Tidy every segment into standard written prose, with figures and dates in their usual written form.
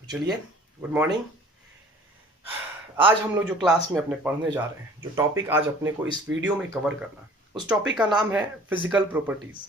तो चलिए, good morning. आज हम लोग जो क्लास में अपने पढ़ने जा रहे हैं, जो टॉपिक आज अपने को इस वीडियो में कवर करना, उस टॉपिक का नाम है फिजिकल प्रॉपर्टीज।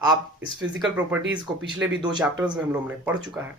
आप इस फिजिकल प्रॉपर्टीज को पिछले भी 2 चैप्टर्स में हम लोगों ने पढ़ चुका है,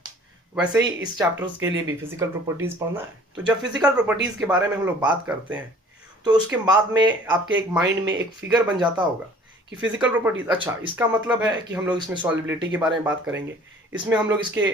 वैसे ही इस चैप्टर्स के लिए भी फिजिकल प्रॉपर्टीज पढ़ना है। तो जब फिजिकल प्रॉपर्टीज के बारे में हम लोग बात करते हैं तो उसके बाद में आपके एक माइंड में एक फिगर बन जाता होगा कि फिजिकल प्रॉपर्टीज, अच्छा इसका मतलब है कि हम लोग इसमें सॉल्युबिलिटी के बारे में बात करेंगे, इसमें हम लोग इसके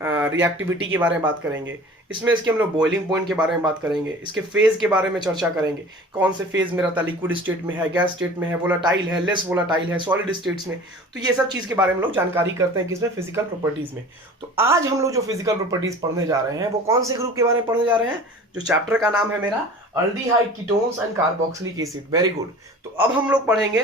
रिएक्टिविटी के बारे में बात करेंगे, इसमें इसके हम लोग बॉइलिंग पॉइंट के बारे में बात करेंगे, इसके फेज के बारे में चर्चा करेंगे, कौन से फेज में रहता है, लिक्विड स्टेट में है, गैस स्टेट में है, वोलाटाइल है, लेस वोलाटाइल है, सॉलिड स्टेट्स में। तो ये सब चीज़ के बारे में लोग जानकारी करते हैं किसमें, फिजिकल प्रॉपर्टीज में। तो आज हम लोग जो फिजिकल प्रॉपर्टीज पढ़ने जा रहे हैं वो कौन से ग्रुप के बारे में पढ़ने जा रहे हैं, जो चैप्टर का नाम है मेरा aldehyde, ketones and carboxylic acid. Very good. तो अब हम लोग पढ़ेंगे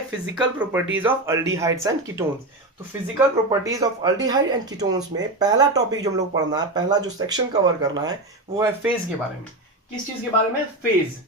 physical properties of aldehydes and ketones. तो physical properties of aldehyde and ketones में पहला टॉपिक जो हम लोग पढ़ना है, पहला जो सेक्शन कवर करना है वो है फेज के बारे में। किस चीज के बारे में? फेज।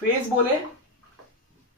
फेज बोले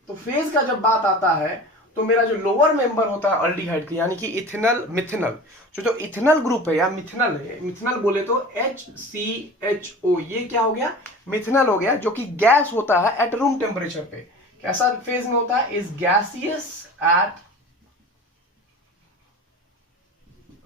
तो फेज का जब बात आता है तो मेरा जो लोअर मेंबर होता है अल्डिहाइड की, यानी कि इथेनल, मिथेनल, जो इथेनल ग्रुप है या मिथेनल है, मिथेनल बोले तो HCHO, ये क्या हो गया? मिथेनल हो गया, जो कि गैस होता है एट रूम टेम्परेचर पे। कैसा फेज में होता है? Is gaseous at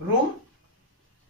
room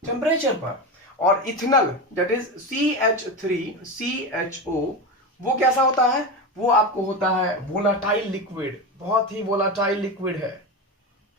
temperature पर। और इथेनल दैट इज CH3CHO, वो कैसा होता है? वो आपको होता है वोलाटाइल लिक्विड, बहुत ही वोलाटाइल लिक्विड है।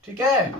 ठीक है,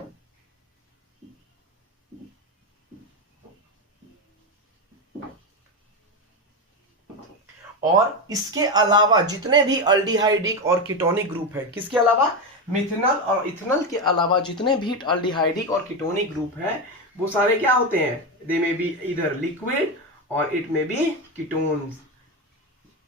और इसके अलावा जितने भी अल्डिहाइडिक और कीटोनिक ग्रुप है, किसके अलावा? मिथेनल और इथेनल के अलावा जितने भी अल्डिहाइडिक और कीटोनिक ग्रुप हैं वो सारे क्या होते हैं? दे में बी इधर लिक्विड और इट में बी कीटोन्स।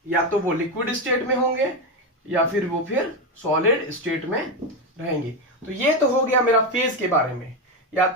या तो वो लिक्विड स्टेट में होंगे या फिर वो फिर सॉलिड स्टेट में रहेंगे। तो ये तो हो गया मेरा फेज के बारे में, या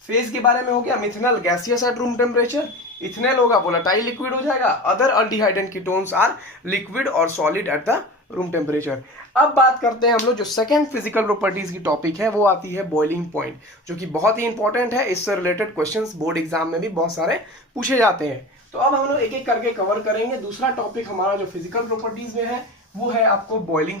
फेज के बारे में हो गया methanal gaseous at room temperature, ethanol होगा वोलेटाइल लिक्विड हो जाएगा, other aldehyde and ketones are liquid और solid at the room temperature. अब बात करते हैं हम लोग जो सेकंड फिजिकल प्रॉपर्टीज की टॉपिक है, वो आती है बॉइलिंग पॉइंट, जो कि बहुत ही इंपॉर्टेंट है। इससे रिलेटेड क्वेश्चंस बोर्ड एग्जाम में भी बहुत सारे पूछे जाते हैं। तो अब हम लोग एक एक करके कवर करेंगे। दूसरा टॉपिक हमारा जो फिजिकल प्रॉपर्टीज में है वो है आपको बॉइलिंग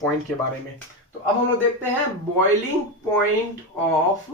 पॉइंट के बारे में। तो अब हम लोग देखते हैं boiling point of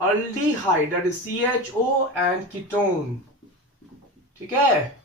aldehyde, that is CHO and ketone. ठीक है,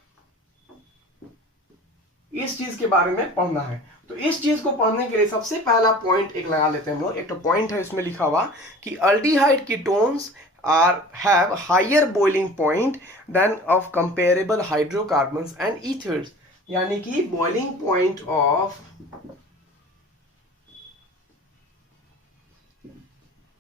इस चीज के बारे में पढ़ना है। तो इस चीज को पढ़ने के लिए सबसे पहला पॉइंट एक लगा लेते हैं हम लोग। एक तो पॉइंट है इसमें लिखा हुआ कि aldehyde ketones have higher boiling point than of comparable hydrocarbons and ethers, यानी कि boiling point of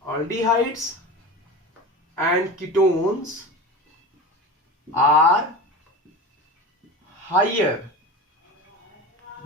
aldehydes and ketones are higher.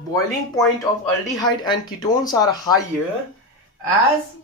Boiling point of aldehyde and ketones are higher as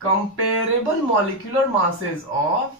comparable molecular masses of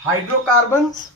hydrocarbons.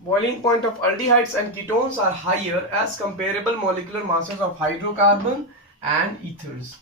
Boiling point of aldehydes and ketones are higher as comparable molecular masses of hydrocarbon and ethers.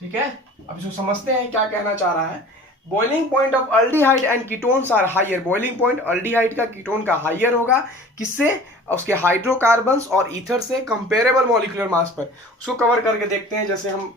ठीक है, अब जो समझते हैं क्या कहना चाह रहा है। Boiling point of aldehyde and ketones are higher. Boiling point aldehyde का, कीटोन का हायर होगा। किससे? उसके हाइड्रोकार्बन्स और ईथर से कंपेरेबल मॉलिक्यूलर मास पर। उसको कवर करके देखते हैं। जैसे हम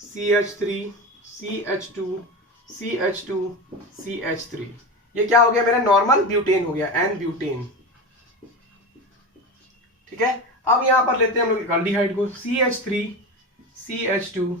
CH3 CH2 CH2 CH3, ये क्या हो गया मेरा? नॉर्मल ब्यूटेन हो गया, एन ब्यूटेन। ठीक है, अब यहां पर लेते हैं हम लोग अल्डिहाइड को, CH3 CH2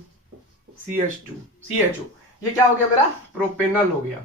CH2 CHO, ये क्या हो गया मेरा? प्रोपेनल हो गया।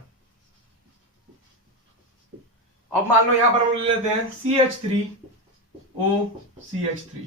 अब मान लो यहां पर हम ले लेते हैं CH3O CH3,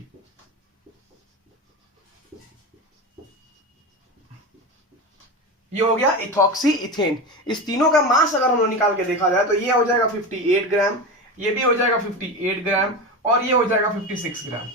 ये हो गया इथॉक्सी इथेन। इस तीनों का मास अगर हम लोग निकाल के देखा जाए तो ये हो जाएगा 58 ग्राम, ये भी हो जाएगा 58 ग्राम, और ये हो जाएगा 56 ग्राम।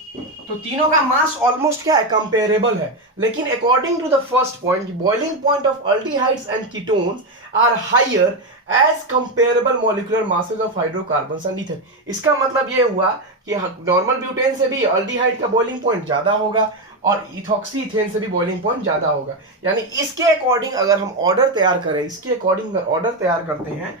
तो तीनों का मास ऑलमोस्ट क्या है, कंपेरेबल है। लेकिन according to the first point, boiling point of aldehydes and ketones are higher as comparable molecular masses of hydrocarbons and ether. इसका मतलब ये हुआ कि नॉर्मल ब्यूटेन से भी अल्डिहाइड का बॉइलिंग पॉइंट ज्यादा होगा और इथॉक्सी इथेन से भी बॉइलिंग पॉइंट ज्यादा होगा। यानी इसके अकॉर्डिंग अगर हम ऑर्डर तैयार करें, इसके अकॉर्डिंग ऑर्डर तैयार करते हैं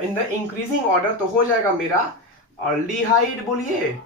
इन द इंक्रीजिंग ऑर्डर, तो हो जाएगा मेरा अल्डिहाइड बोलिए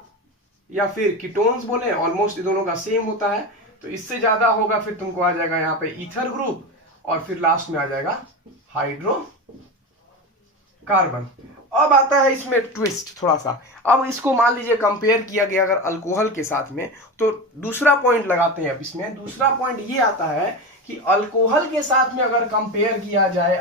या फिर कीटोन्स बोले, ऑलमोस्ट दोनों का सेम होता है। तो इससे ज्यादा होगा फिर तुमको आ जाएगा यहाँ पे ईथर ग्रुप और फिर लास्ट में आ जाएगा हाइड्रोकार्बन। अब आता है इसमें ट्विस्ट थोड़ा सा। अब इसको मान लीजिए कंपेयर किया गया अगर अल्कोहल के साथ में, तो दूसरा पॉइंट लगाते हैं। अब इसमें दूसरा पॉइंट ये आता है कि अल्कोहल के साथ में अगर कंपेयर किया जाए,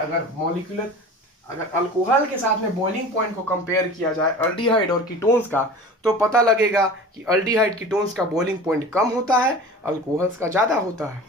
अगर अल्कोहल के साथ में बॉइलिंग पॉइंट को कंपेयर किया जाए अल्डिहाइड और कीटोन्स का, तो पता लगेगा कि अल्डिहाइड कीटोन्स का बॉइलिंग पॉइंट कम होता है, अल्कोहल्स का ज्यादा होता है।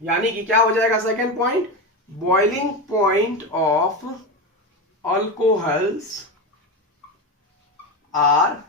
यानी कि क्या हो जाएगा second point, boiling point of alcohols are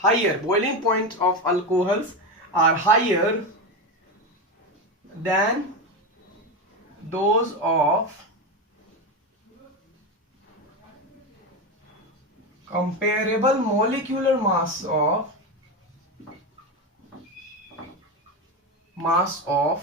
higher, boiling point of alcohols are higher than those of comparable molecular mass of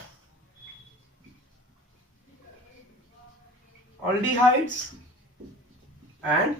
aldehydes and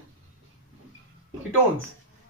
ketones।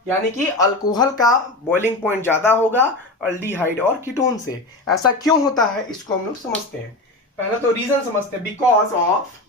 यानी कि अल्कोहल का बॉइलिंग पॉइंट ज्यादा होगा अल्डिहाइड और कीटोन से। ऐसा क्यों होता है इसको हम लोग समझते हैं। पहले तो रीजन समझते हैं। Because of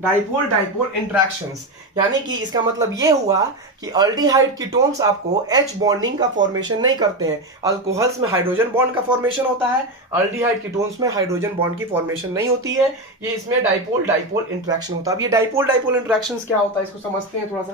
dipole dipole interactions. यानी कि इसका मतलब ये हुआ कि अल्डिहाइड कीटोन्स आपको H बॉन्डिंग का फॉर्मेशन नहीं करते हैं। अल्कोहल्स में हाइड्रोजन बॉन्ड का फॉर्मेशन होता है, अल्डिहाइड कीटोन्स में हाइड्रोजन बॉन्ड की फॉर्मेशन नहीं होती है। ये इसमें डाइपोल डाइपोल इंटरेक्शन होता है। अब ये डाइपोल डाइपोल इंटरेक्शंस क्या होता है इसको समझते हैं थोड़ा सा।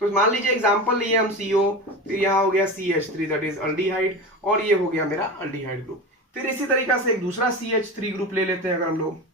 तो मान लीजिए एग्जांपल लिए हम CO, फिर यहाँ हो गया CH3 दैट इज अल्डिहाइड, और ये हो गया मेरा अल्डिहाइड ग्रुप। फिर इसी तरीका से एक दूसरा CH3 ग्रुप ले लेते हैं अगर हम लोग।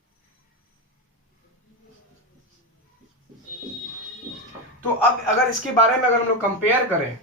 तो अब अगर इसके बारे में अगर हम लोग कंपेयर करें,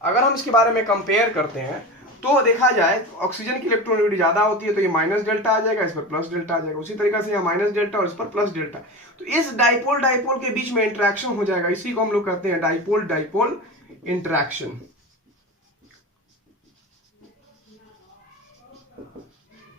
अगर हम इसके बारे में कंपेयर करते हैं तो देखा जाए तो ऑक्सीजन की इलेक्ट्रॉनिविटी ज्यादा होती है, तो ये माइनस डेल्टा आ जाएगा, इस पर प्लस डेल्टा आ जाएगा। उसी तरीके से यहाँ माइनस डेल्टा और इस पर प्लस डेल्टा। तो इस डाइपोल डाइपोल के बीच में इंटरेक्शन हो जाएगा, इसी को हम लोग कहते हैं डाइपोल डाइपोल इंटरेक्शन।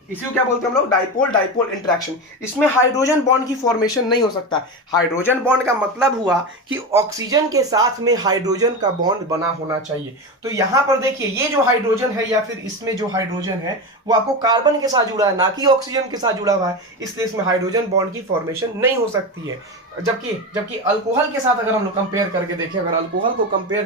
इसी को क्या बोलते हैं हम लोग, डाइपोल डाइपोल इंटरेक्शन। इसमें हाइड्रोजन बॉन्ड की फॉर्मेशन नहीं हो सकता। हाइड्रोजन बॉन्ड का मतलब हुआ कि ऑक्सीजन के साथ में हाइड्रोजन का बॉन्ड बना होना चाहिए। तो यहां पर देखिए ये जो हाइड्रोजन है या फिर इसमें जो हाइड्रोजन है वो आपको कार्बन के साथ जुड़ा है, ना कि ऑक्सीजन के साथ जुड़ा हुआ है, इसलिए इसमें हाइड्रोजन बॉन्ड की फॉर्मेशन नहीं हो सकती है। जबकि अल्कोहल के साथ अगर हम लोग कंपेयर करके देखें, अगर अल्कोहल को कंपेयर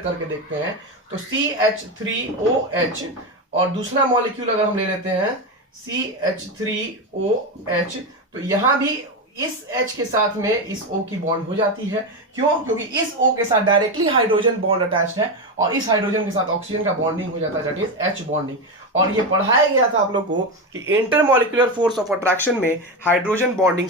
करके देखते हैं तो CH3OH और दूसरा मॉलिक्यूल अगर हम ले लेते हैं CH3OH, तो यहां भी इस H के साथ में इस O की बॉन्ड हो जाती है। क्यों? क्योंकि इस O के साथ डायरेक्टली हाइड्रोजन बॉन्ड अटैच्ड है और इस हाइड्रोजन के साथ ऑक्सीजन का बॉन्डिंग हो जाता है, दैट इज H बॉन्डिंग। और ये पढ़ाया गया था आप लोग को कि इंटरमॉलिक्यूलर फोर्स ऑफ अट्रैक्शन में हाइड्रोजन बॉन्डिंग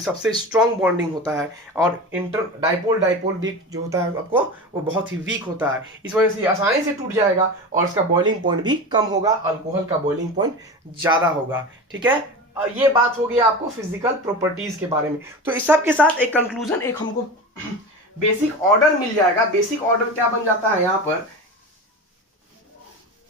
सबसे स्ट्रॉन्ग बॉन्डिंग होता है और डाइपोल डाइपोल जो होता है आपको वो बहुत ही वीक होता है। इस वजह से आसानी से टूट जाएगा और इसका बॉइलिंग पॉइंट भी कम होगा, अल्कोहल का बॉइलिंग पॉइंट ज्यादा होगा। ठीक है, ये बात हो गई आपको फिजिकल प्रॉपर्टीज के बारे में। तो इस सब के साथ एक कंक्लूजन, एक हमको बेसिक ऑर्डर मिल जाएगा। बेसिक ऑर्डर क्या बन जाता है यहाँ पर,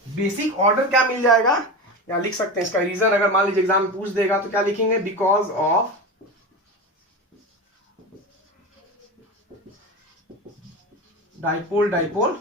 बेसिक ऑर्डर क्या मिल जाएगा, या लिख सकते हैं इसका रीजन। अगर मान लीजिए एग्जाम में पूछ देगा तो क्या लिखेंगे, because of dipole dipole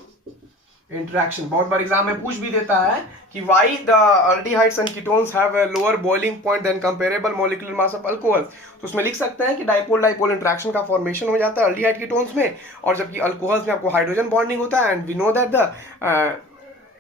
interaction. बहुत बार एग्जाम में पूछ भी देता है कि why the aldehydes and ketones have a lower boiling point than comparable molecular mass of alcohol. तो उसमें लिख सकते हैं कि डाइपोल डाइपोल इंटरेक्शन का फॉर्मेशन हो जाता है अल्डिहाइड कीटोन्स में, और जबकि अल्कोहल्स में आपको हाइड्रोजन बॉन्डिंग होता है। And we know that the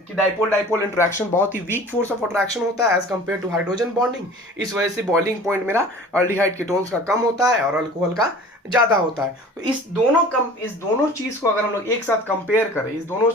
कि डाइपोल डाइपोल इंटरेक्शन बहुत ही वीक फोर्स ऑफ अट्रैक्शन होता है as compare to hydrogen bonding. इस वजह से बॉइलिंग पॉइंट मेरा अल्डिहाइड कीटोन्स का कम होता है और अल्कोहल का ज़्यादा होता है। तो इस दोनों चीज़ को अगर हम लोग एक साथ कंपेयर करें, इस दोनों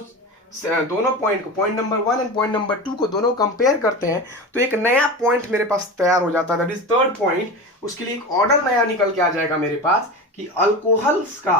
पॉइंट को, point number 1 and point number 2 को दोनों कंपेयर करते हैं, तो एक नया पॉइंट मेरे पास तैयार हो जाता है, दैट इज थर्ड पॉइंट। उसके लिए एक ऑर्डर नया निकल के आ जाएगा मेरे पास कि अल्कोहल्स का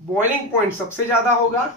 बॉइलिंग पॉइंट सबसे ज्यादा होगा,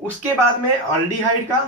उसके बाद में अल्डिहाइड का,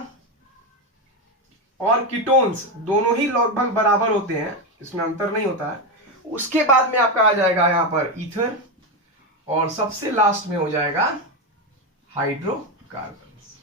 और कीटोन्स दोनों ही लगभग बराबर होते हैं, इसमें अंतर नहीं होता है। उसके बाद में आपका आ जाएगा यहां पर ईथर, और सबसे लास्ट में हो जाएगा हाइड्रोकार्बन्स।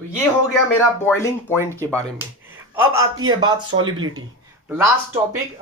तो ये हो गया मेरा बॉइलिंग पॉइंट के बारे में। अब आती है बात solubility, last topic,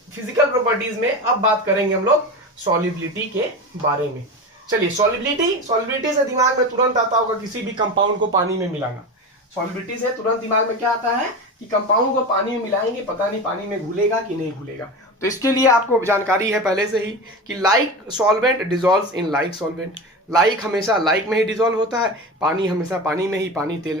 physical properties में अब बात करेंगे हम लोग सॉल्युबिलिटी के बारे में। चलिए, सॉल्युबिलिटी से दिमाग में तुरंत आता होगा किसी भी कंपाउंड को पानी में मिलाना। सॉल्युबिलिटी से तुरंत दिमाग में क्या आता है कि कंपाउंड को पानी में मिलाएंगे, पता नहीं पानी में घुलेगा कि नहीं घुलेगा। तो इसके लिए आपको जानकारी है पहले से ही कि like solvent dissolves in like solvent. Like हमेशा लाइक में ही डिजॉल्व होता है, पानी हमेशा पानी में ही, पानी तेल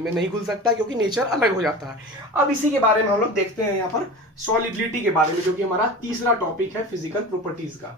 में नहीं घुल सकता क्योंकि नेचर अलग हो जाता है। अब इसी के बारे में हम लोग देखते हैं यहाँ पर सॉलिबिलिटी के बारे में, जो कि हमारा तीसरा टॉपिक है फिजिकल प्रॉपर्टीज का।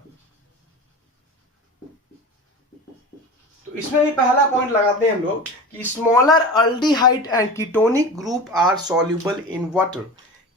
तो इसमें भी पहला पॉइंट लगाते हैं हम लोग कि smaller aldehyde and ketonic group are soluble in water.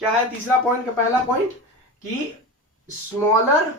क्या है तीसरा पॉइंट का पहला पॉइंट कि smaller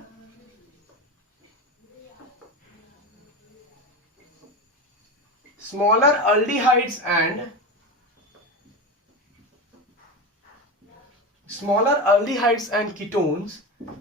aldehydes and ketones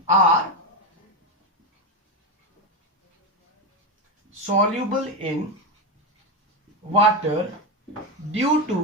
are soluble in water due to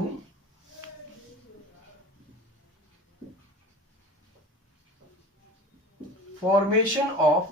formation of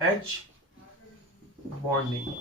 H bonding।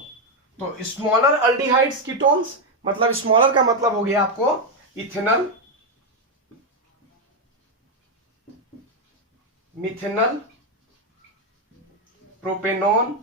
तो स्मॉलर अल्डिहाइड्स कीटोन्स, मतलब स्मॉलर का मतलब हो गया आपको इथेनल, मिथेनल, प्रोपेनॉन,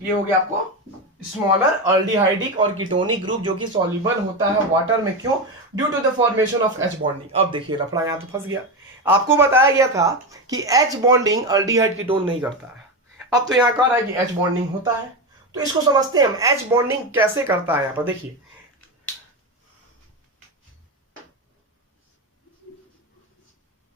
ये हो गया आपको स्मॉलर अल्डिहाइडिक और कीटोनिक ग्रुप जो कि सॉल्युबल होता है वाटर में। क्यों? Due to the formation of H bonding. अब देखिए लफड़ा यहां तो फंस गया। आपको बताया गया था कि एच बॉन्डिंग अल्डिहाइड कीटोन नहीं करता है, अब तो यहां कह रहा है कि एच बॉन्डिंग होता है। तो इसको समझते हैं हम, एच बॉन्डिंग कैसे करता है। यहां पर देखिए,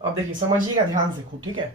अब देखिए समझिएगा ध्यान से खूब, ठीक है।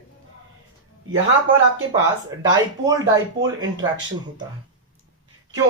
यहां पर आपके पास डाइपोल डाइपोल इंटरेक्शन होता है। क्यों?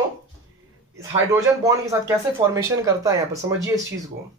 इस हाइड्रोजन बॉन्ड के साथ कैसे फॉर्मेशन करता है, यहां पर समझिए इस चीज को।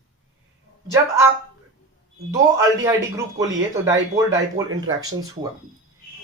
जब आप दो अल्डिहाइडी ग्रुप को लिए तो डाइपोल डाइपोल इंटरेक्शंस हुआ।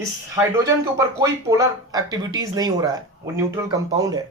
इस हाइड्रोजन के ऊपर कोई पोलर एक्टिविटीज नहीं हो रहा है, वो न्यूट्रल कंपाउंड है,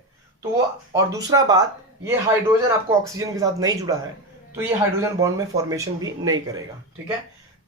तो वो, और दूसरा बात, ये हाइड्रोजन आपको ऑक्सीजन के साथ नहीं जुड़ा है, तो ये हाइड्रोजन बॉन्ड में फॉर्मेशन भी नहीं करेगा, ठीक है।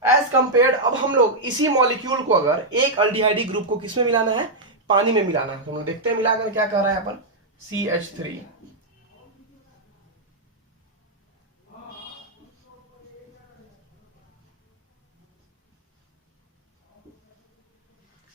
एज कंपेयर्ड, अब हम लोग इसी मॉलिक्यूल को अगर एक अल्डिहाइडी ग्रुप को किसमें मिलाना है, पानी में मिलाना है, तो हम लोग देखते हैं मिलाकर क्या कर रहा है अपन, CH3।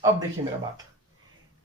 अब देखिए मेरा बात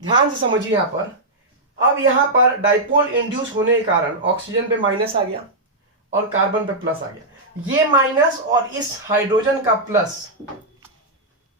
ध्यान से समझिए यहां पर। अब यहां पर डाइपोल इंड्यूस होने के कारण ऑक्सीजन पे माइनस आ गया और कार्बन पे प्लस आ गया। ये माइनस और इस हाइड्रोजन का प्लस,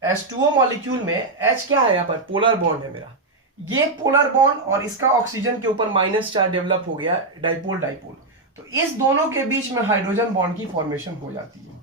H2O मॉलिक्यूल में H क्या है, यहां पर पोलर बॉन्ड है मेरा, ये पोलर बॉन्ड और इसका ऑक्सीजन के ऊपर माइनस चार्ज डेवलप हो गया, डाइपोल डाइपोल। तो इस दोनों के बीच में हाइड्रोजन बॉन्ड की फॉर्मेशन हो जाती है,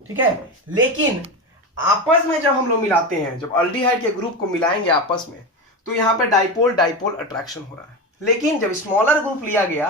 ठीक है। लेकिन आपस में जब हम लोग मिलाते हैं, जब अल्डिहाइड के ग्रुप को मिलाएंगे आपस में, तो यहाँ पे डाइपोल डाइपोल अट्रैक्शन हो रहा है। लेकिन जब स्मॉलर ग्रुप लिया गया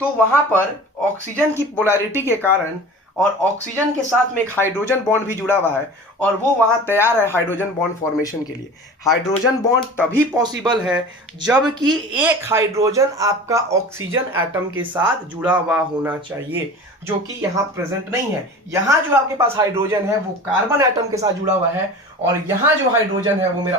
तो वहां पर ऑक्सीजन की पोलैरिटी के कारण और ऑक्सीजन के साथ में एक हाइड्रोजन बॉन्ड भी जुड़ा हुआ है और वो वहां तैयार है हाइड्रोजन बॉन्ड फॉर्मेशन के लिए। हाइड्रोजन बॉन्ड तभी पॉसिबल है जबकि एक हाइड्रोजन आपका ऑक्सीजन एटम के साथ जुड़ा हुआ होना चाहिए, जो कि यहां प्रेजेंट नहीं है। यहां जो आपके पास हाइड्रोजन है वो कार्बन एटम के साथ जुड़ा हुआ है और यहां जो हाइड्रोजन है वो मेरा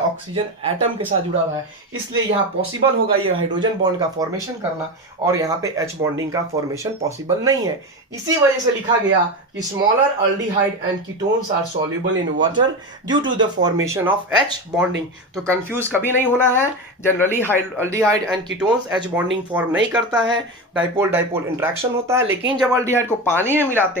ऑक्सीजन एटम के साथ जुड़ा हुआ है, इसलिए यहां पॉसिबल होगा ये हाइड्रोजन बॉन्ड का फॉर्मेशन करना और यहां पे H बॉन्डिंग का फॉर्मेशन पॉसिबल नहीं है। इसी वजह से लिखा गया कि smaller aldehyde and ketones are soluble in water due to the formation of H bonding. तो कंफ्यूज कभी नहीं होना है, generally aldehyde and ketones H bonding form नहीं करता है, डाइपोल डाइपोल इंटरेक्शन होता है। लेकिन जब अल्डिहाइड को पानी में मिलाते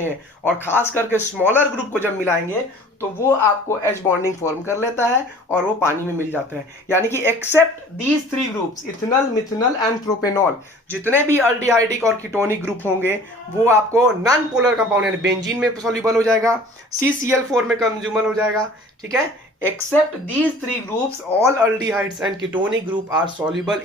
हैं और खास करके स्मॉलर ग्रुप को जब मिलाएंगे तो वो आपको H बॉन्डिंग फॉर्म कर लेता है और वो पानी में मिल जाता है। यानी कि except these three groups, ethanol, methanol and propanol, जितने भी अल्डिहाइडिक और कीटोनिक ग्रुप होंगे वो आपको नॉन पोलर कंपाउंड यानी बेंजीन में सॉल्युबल हो जाएगा, CCl4 में कंज्यूमर हो जाएगा, ठीक है। Except these three groups all aldehydes and ketonic group are soluble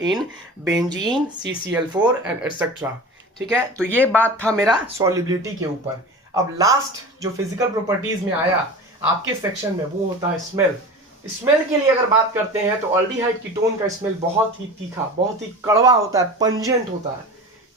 in benzene, CCl4 and etcetera, ठीक है। तो ये बात था मेरा सॉल्युबिलिटी के ऊपर। अब लास्ट जो फिजिकल प्रॉपर्टीज में आया आपके सेक्शन में वो होता है स्मेल। स्मेल के लिए अगर बात करते हैं तो अल्डिहाइड कीटोन का स्मेल बहुत ही तीखा, बहुत ही कड़वा होता है, पंजेंट होता है,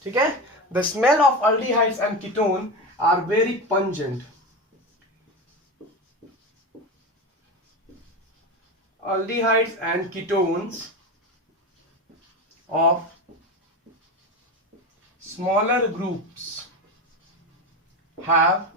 ठीक है। The smell of aldehydes and ketone are very pungent. Aldehydes and ketones of smaller groups have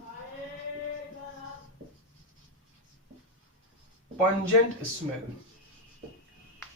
pungent smell.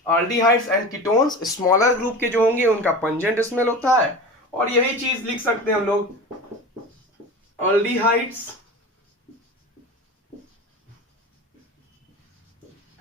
Aldehydes and ketones smaller group के जो होंगे उनका pungent smell होता है और यही चीज लिख सकते हैं हम लोग, Aldehydes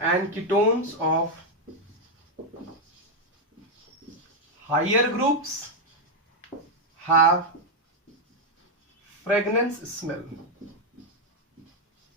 and ketones of higher groups have fragrance smell.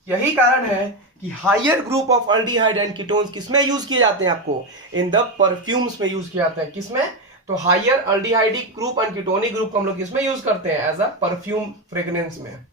यही कारण है कि higher group of aldehyde and ketones किसमें यूज किए जाते हैं, आपको इन द परफ्यूम्स में यूज किए जाते हैं। किसमें? तो higher aldehydic group and ketonic group को हम लोग किसमें यूज करते हैं, एज अ परफ्यूम फ्रेग्रेंस में।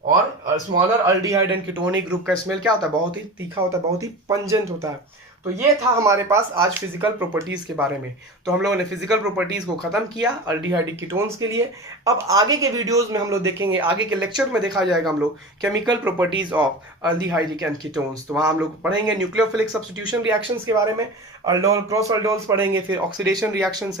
और smaller aldehyde and ketonic group का स्मेल क्या होता है, बहुत ही तीखा होता है, बहुत ही पंजेंट होता है। तो ये था हमारे पास आज फिजिकल प्रॉपर्टीज के बारे में। तो हम लोगों ने फिजिकल प्रॉपर्टीज को खत्म किया अल्डिहाइडिक कीटोन्स के लिए। अब आगे के वीडियोस में हम लोग देखेंगे, आगे के लेक्चर में देखा जाएगा हम लोग chemical properties of aldehydic and ketones. तो वहाँ हम लोग पढ़ेंगे न्यूक्लियोफिलिक सब्स्टिट्यूशन रिएक्शंस के बारे में, अल्डोल क्रॉस अल्डोल्स पढ़ेंगे, फिर ऑक्सीडेशन रिएक्शंस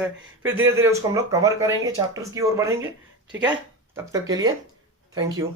है, फिर धीरे धीरे उसको हम लोग कवर करेंगे, चैप्टर्स की ओर बढ़ेंगे, ठीक है। तब तक के लिए थैंक यू।